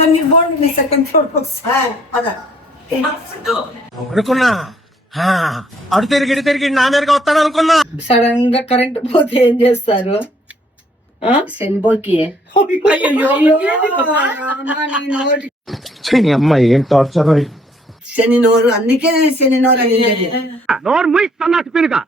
Sir మీరు board మీ second floor అనుకున్నా అడు తిరిగి నా మీదగా వస్తాడు అనుకున్నా. సడన్ గా కరెంట్ పోతే ఏం చేస్తారు? అమ్మాయి ఏం టార్చర్. శని నోరు, అందుకే శని నోరు అనేది. నోరు ముయి సన్నాసి పినుగా,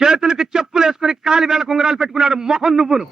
చేతులకి చెప్పులు వేసుకుని కాలి వేళ కుంగరాలు పెట్టుకున్నాడు మొహం నువ్వును.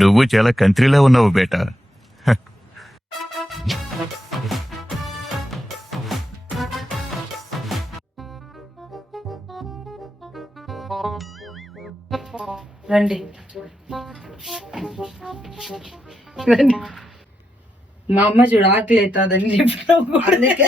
నువ్వు చాలా కంట్రీలో ఉన్నావు బేటా. రండి మా అమ్మ చూడు ఆకలి అవుతుందని అందుకే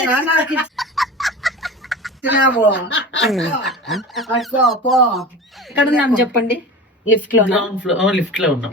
ఎక్కడ ఉన్నాం చెప్పండి? లిఫ్ట్ లో ఉన్నాం.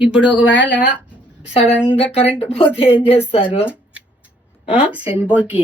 ఇప్పుడు ఒకవేళ సడన్ గా కరెంట్ పోతే ఏం చేస్తారు? శనిపోకి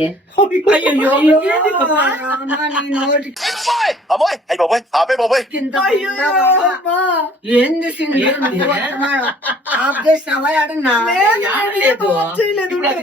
ఏంది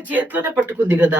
చేతిలోనే పట్టుకుంది కదా.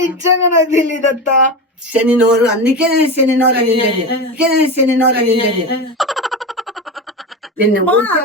నిజంగా నాకు తెలియదత్తా. శని నోరు, అందుకే శని నోరు అనేది. శని నోరు అనేది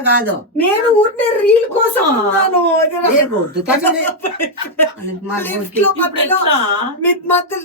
కాదు. నేను ఊరికే రీల్ కోసం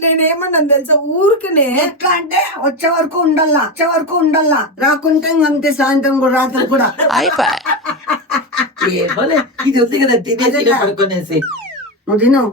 నేనేమన్నాను తెలుసా? ఊరికనే ఎట్లా అంటే వచ్చే వరకు ఉండాలా, రాకుంటే అంతే. సాయంత్రం కూడా, రాత్రి కూడా ఇది ఉంది కదా తినేసి పడుకునేసి. నువ్వు తిను.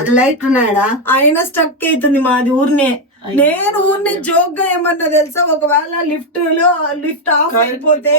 అది లైట్ ఉన్నాయడా? అయినా స్టక్ అవుతుంది మాది ఊరినే. నేను ఊరిని జోక్ గా ఏమన్నా తెలుసా? ఒకవేళ లిఫ్ట్ ఆఫ్ అయిపోతే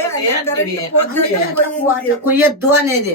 కుయ్యద్దు అనేది.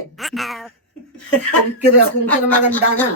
మగన్ దానా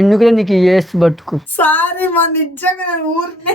ఎందుకు నీకు వేసి పట్టుకు. సారీ మా నిజంగా ఊరినే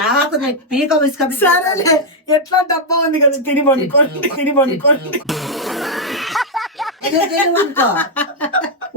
నాకు పీక విసుక. సరేలే, ఎట్లా డబ్బా ఉంది కదా, తిని పడుకోండి.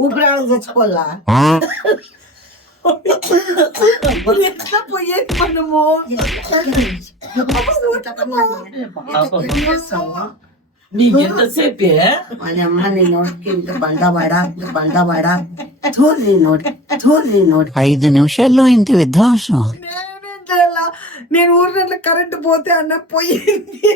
ఊపిరాడు చచ్చిపోల్లా. ఎట్లా పోయేది మనము? నీకు ఎంతసేపే వాళ్ళ అమ్మ నీ నోటికి ఇంత బండవాడా నీ నోటి 5 నిమిషాల్లో ఇంత విధ్వంసం. నేను ఊరినట్లు కరెంట్ పోతే అన్న పోయింది.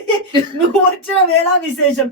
నువ్వు వచ్చిన వేళ విశేషం.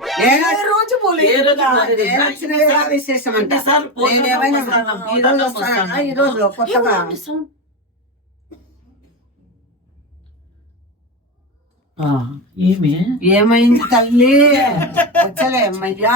రోజు విశేషం అంటే ఈ రోజు కొత్తగా ఏమైంది తల్లి? వచ్చలే అమ్మయ్యా.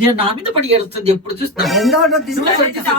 నేను నా మీద పడి ఏడుస్తుంది ఎప్పుడు చూస్తా.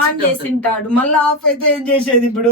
ఆన్ చేసింటాడు, మళ్ళీ ఆఫ్ అయితే ఏం చేసేది ఇప్పుడు?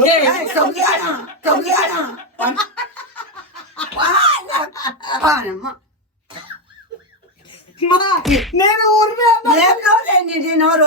నేను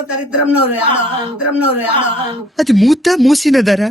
దరిద్రం నోరు. అది మూసినదరా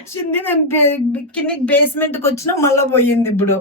వచ్చింది. నేను కిందికి బేస్మెంట్ కి వచ్చినా మళ్ళా పోయింది. ఇప్పుడు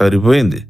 సరిపోయింది.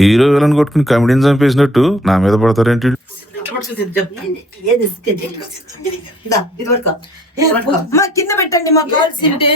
హీరో విలన్ కొట్టుకుని కమెడీని చంపేసినట్టు నా మీద పడతారేంటి? కింద పెట్టండి మా కాల్స్ ఉంటే.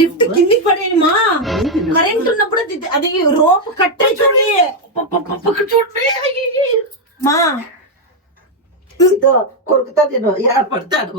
లిఫ్ట్ కిందికి పడేయండి మా. కరెంట్ ఉన్నప్పుడు అది రోప్ కట్టే చూడండి మా. కొరుకుతా నేను పడతాడు.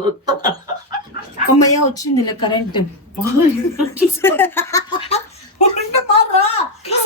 అమ్మయ్య వచ్చింది కరెంట్.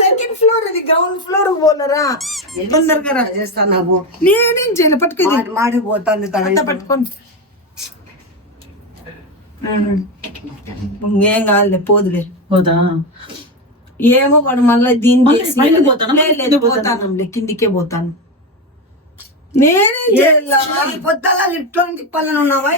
సెకండ్ ఫ్లోర్, ఇది గ్రౌండ్ ఫ్లోర్ పోలరా. తొందరగా చేస్తాను. నేనేం చేయను, పట్టుకుని మాడిపోతాను పట్టుకోండి. ఏం కాదులే, పోదులే. పోదా ఏమో వాడు మళ్ళీ దీన్ని పోతాను. కిందికే పోతాను. నేనేం చేయాలా? పొద్దుల లిఫ్ట్ తిప్పాలని ఉన్నావా?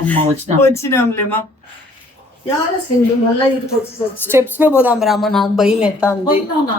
అమ్మ వచ్చినాంలేమా. యాడ సింధు మళ్ళా ఇటు వచ్చి స్టెప్స్ లో పోదాం రామ, నాకు భయం ఎత్తాంది. అవునా?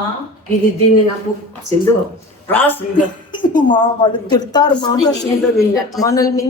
ఇది దీన్ని నాకు సింధు రా సింధు మా వాళ్ళు తిడతారు మాట మనల్ని.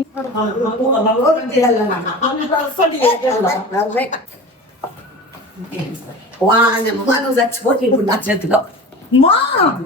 నువ్వు చచ్చిపోతే ఇప్పుడు నా చేతిలో మా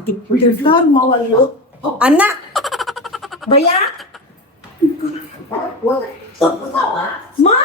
తిడతారు మా వాళ్ళు. అన్న భయ్యా మా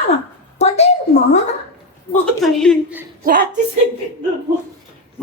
పడే మా తల్లి రాత్రి చెప్పిండు.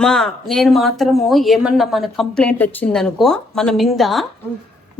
మా నేను మాత్రము ఏమన్నా మన కంప్లైంట్ వచ్చిందనుకో మన మీద,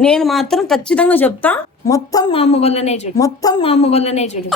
నేను మాత్రం ఖచ్చితంగా చెప్తా, మొత్తం మా అమ్మ వల్లనే చెడు, మొత్తం మా అమ్మ వల్లనే చెడు.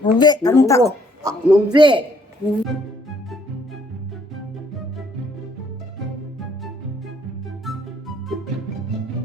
నువ్వే అంతా నువ్వే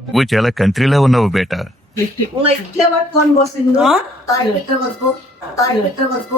నువ్వు చాలా కంట్రీలో ఉన్నావు బేటా. ఇట్లే పట్టుకొని పోసిండు. తాడిపెట్టే వరకు తాడిపెట్టే వరకు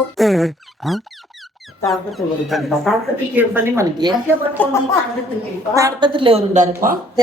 తాడిపత్రికి ఏం పని మనకి? అట్లే పట్టుకొని తాడిపెట్టింది. తాడిపత్రిలో ఎవరు ఉండాలి?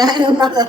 ఆయన ఉన్నాడు.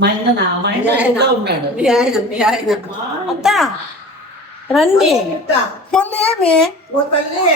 మా ఆయన ఇంకా ఉన్నాడు. మీ ఆయన అత్త రండి. మొన్న ఏమి ఓ తల్లి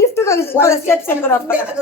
లిఫ్ట్ స్టెప్స్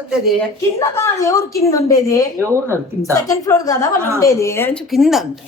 ఉంటుంది. కింద కాదు, ఎవరు కింద ఉండేది? ఎవరు కింద? సెకండ్ ఫ్లోర్ కదా వాళ్ళు ఉండేది, కింద అంట.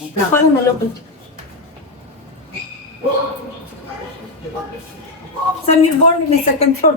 సార్ మీరు పోండి, మీ సెకండ్ ఫ్లోర్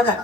అదా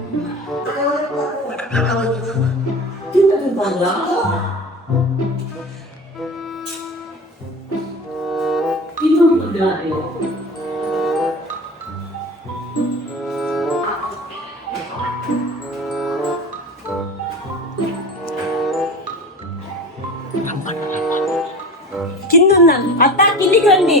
కింద ఉన్నాను. అత్త కిందికి రండి.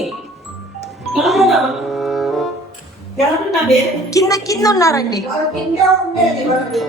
కింద కింద ఉన్నారండి. కిందే ఉండేది.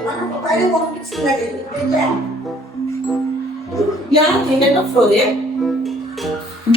మనకు పైన పంపించింది.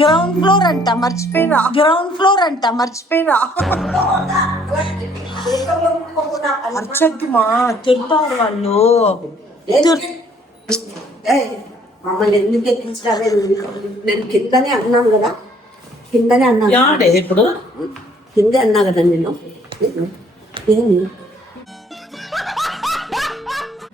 గ్రౌండ్ ఫ్లోర్ అంట, మర్చిపోయిరా. గ్రౌండ్ ఫ్లోర్ అంట, మర్చిపోయిరా. అర్చద్దు మా, తిడతారు వాళ్ళు. మమ్మల్ని ఎందుకు ఎక్కించాలి? నేను కిందనే అన్నాను కదా, కిందనే అన్నాను. యాడే ఇప్పుడు కిందే అన్నా కదా నేను.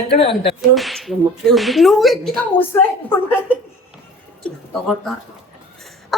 ఎక్కడ అంట? నువ్వు ఎక్కిన ముసలి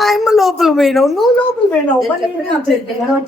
ఆయమ్మ లోపల పోయినావు, నువ్వు లోపల పోయినావు.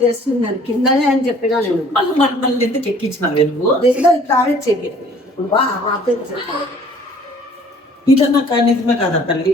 చేస్తున్నాను కిందనే అని చెప్పినా నేను. మళ్ళీ ఎందుకు ఎక్కించినావు నువ్వు? దీంట్లో ఇట్లా చెయ్యి. బా ఇట్లా కానీ నిజమే కదా తల్లి.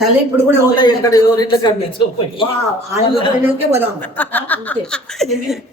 తల్లి ఇప్పుడు కూడా ఎక్కడ ఎవరిట్లో కనిపించకపోయి వాళ్ళకే పోదాం.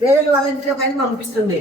వేరే వాళ్ళ ఇంట్లో కానీ పంపిస్తుంది.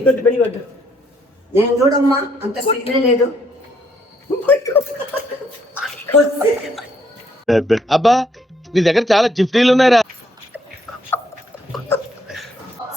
నేను చూడమ్మా, అంత సీనే లేదు. అబ్బా నీ దగ్గర చాలా జిఫ్టీలు ఉన్నాయరా.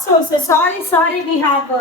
So sorry we have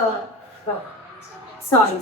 sorry.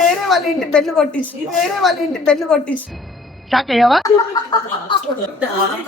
వేరే వాళ్ళ ఇంటి బెల్లు కొట్టించి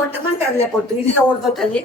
కొట్టమంటారులే పొట్టు. ఇది ఓడుతుంది.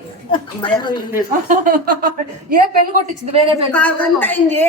ఏ బెల్లు కొట్టించింది? వేరే బెల్లు అయింది.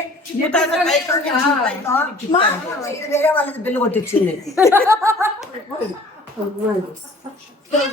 వేరే వాళ్ళకి బిల్లు కొట్టించింది.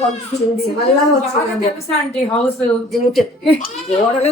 పంపించింది. మళ్ళా వచ్చింది హౌస్. ఓడలు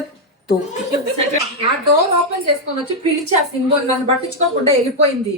ఆ డోర్ ఓపెన్ చేసుకొని వచ్చి పిలిచి ఆ సింబల్ నన్ను పట్టించుకోకుండా వెళ్ళిపోయింది.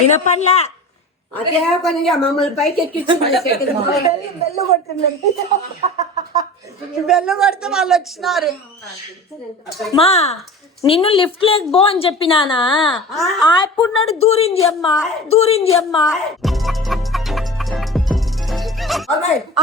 వినపల్లా అదే పనిగా మమ్మల్ని పైకి ఎక్కించింది. బెల్లు కొట్టిందండి. బెల్లు కొడితే వాళ్ళు వచ్చినారు. మా నిన్ను లిఫ్ట్ లేక బో అని చెప్పినానా? ఇప్పుడు నాడు దూరింది అమ్మా.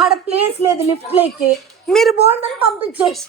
ఆడ ప్లేస్ లేదు లిఫ్ట్ లేకి, మీరు బోండని పంపించేసి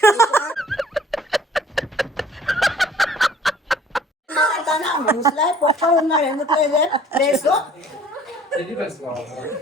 చెప్తానా ముసలాయి పొట్ట ఉన్నాడు ఎందుకు లేదే ప్లేస్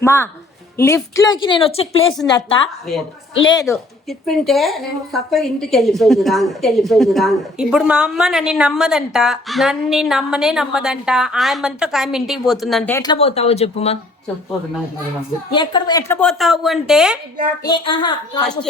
మా లిఫ్ట్ లోకి నేను వచ్చే ప్లేస్ ఉంది అత్త లేదు. తిప్పింటే నేను చక్కగా ఇంటికి వెళ్ళిపోయింది రాను ఇప్పుడు మా అమ్మ నన్ను నమ్మదంట, నన్ను నమ్మదంట. ఆయమంతా ఆమె ఇంటికి పోతుందంట. ఎట్లా పోతావో చెప్పు మా. చెప్పదు నాకు. ఎట్లా పోతావు అంటే ఫస్ట్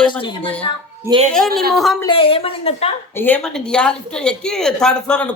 నీ మొహంలే ఏమనిందట. ఏమనింది యా లిఫ్ట్ ఎక్కి థర్డ్ ఫ్లోర్ అని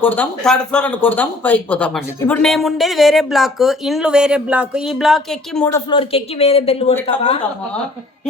కొడదాము పైకి పోతామండి. ఇప్పుడు మేము ఉండేది వేరే బ్లాక్, ఇండ్లు వేరే బ్లాక్. ఈ బ్లాక్ ఎక్కి 3వ ఫ్లోర్ కి ఎక్కి వేరే బెల్లు కొడతావా?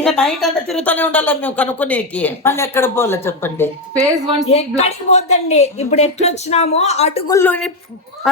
ఇక నైట్ అంతా తిరుగుతూనే ఉండాలి మేము కనుక్కునేకి. మళ్ళీ ఎక్కడ పోలే చెప్పండి. ఫేజ్ 1 ఎక్కడికి పోతండి. ఇప్పుడు ఎట్లా వచ్చినామో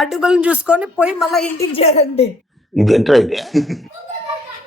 అటుకులను చూసుకొని పోయి మళ్ళీ ఇంటికి చేరండి.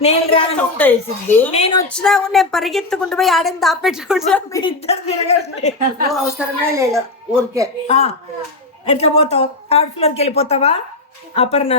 నేను రాను. నేను వచ్చినా నేను పరిగెత్తుకుంటూ పోయి ఆడని దాపెట్టుకుంటా. మీరు ఇద్దరు తిరగండి. అవసరమే లేదు ఊరికే. ఎట్లా పోతావు? 3rd ఫ్లోర్ కి వెళ్ళిపోతావా? అపర్ణ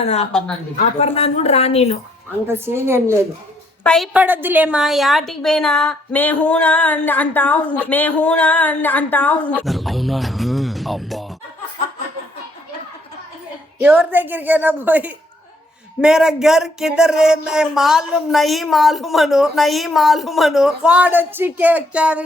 కూడా రా. నేను అంత సీన్ ఏం లేదు. భయపడద్దులేమా. యాటికి పోయినా మేహూనా అంటా ఉంది. ఎవరి దగ్గరికి వెళ్ళా పోయి मेरा घर किधर है मैं मालूम नहीं मालूम अनु వాడొచ్చి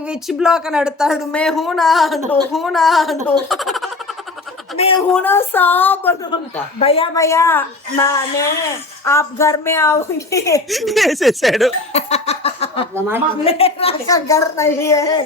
విచ్ బ్లాక్ అని అడుగుతాడు. मैं हूं ना मैं हूं ना साहब भैया मैं आप घर में आऊंगी. मेरा घर नहीं है,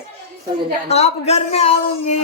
आप घर में आऊंगी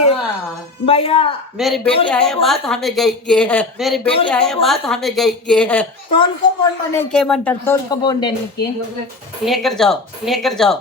भैया. मेरी बेटी आए बात हमें गई है. తోలుకోపోండి ఏమంటారు? తోలుకోపోండి लेकर जाओ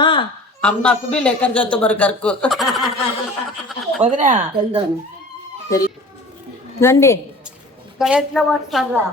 మా. हम आपको भी लेकर जाओ तुम्हारे घर को. వదినా వెళ్దాను రండి. ఇక్కడ ఎట్లా వస్తారా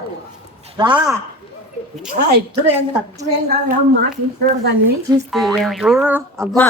రా. ఇద్దరు తక్కువేం కాదు మాట ఇస్తాడు కానీ అబ్బా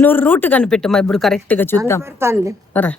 నువ్వు రూట్ కనిపెట్టమ్మా. ఇప్పుడు కరెక్ట్ గా చూద్దాం. పెడతాను. రా.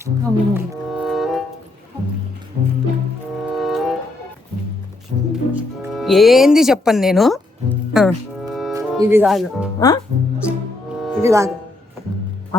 ఏంది చెప్పను నేను. ఇది కాదు ఆ? ఇది కాదు.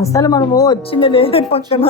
అసలు మనము వచ్చింది లేదు పక్కన.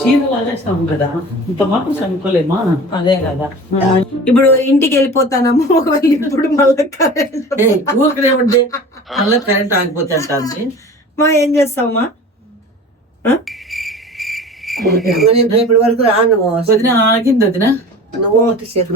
చీరలు అనేస్తాము కదా, ఇంత మాత్రం చనుకోలేమా? అదే కదా. ఇప్పుడు ఇంటికి వెళ్ళిపోతానమ్మా. ఒకవేళ ఇప్పుడు మళ్ళీ ఊరికనే ఉంటే మళ్ళీ కరెంట్ ఆగిపోతే అంటుంది. మా ఏం చేస్తావమ్మా? ఇప్పటి వరకు రాను. వదిన ఆగింది వదిన. నువ్వు సేపు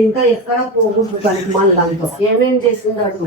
ఇంకా ఎక్కడ పోకూడదు దానికి మళ్ళీ దాంట్లో ఏమేం చేసిందాడు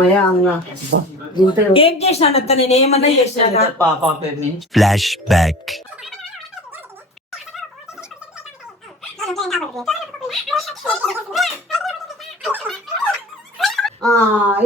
మయా అన్న. ఏం చేశాను అత్త? నేను ఏమన్నా చేశాను? పాప పేరు నుంచి ఫ్లాష్ బ్యాక్.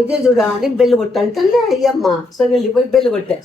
ఇదే చూడాలని బెల్లు కొట్టంటే అయ్యమ్మ సో వెళ్ళిపోయి బెల్లు కొట్టే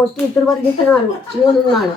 కొట్టి ఇద్దరు వరకు ఇస్తున్నాను. ఉన్నాడు.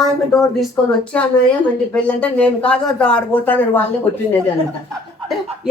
ఆమె డోర్ తీసుకొని వచ్చి ఆమె ఏమంటే పెళ్ళి అంటే నేను కాదు ఆడిపోతాను వాళ్ళే కొట్టిండేది అంట.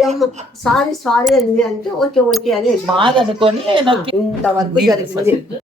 ఏమో సారీ అంది అంటే ఓకే అని బాగా అనుకొని ఇంతవరకు జరిగింది.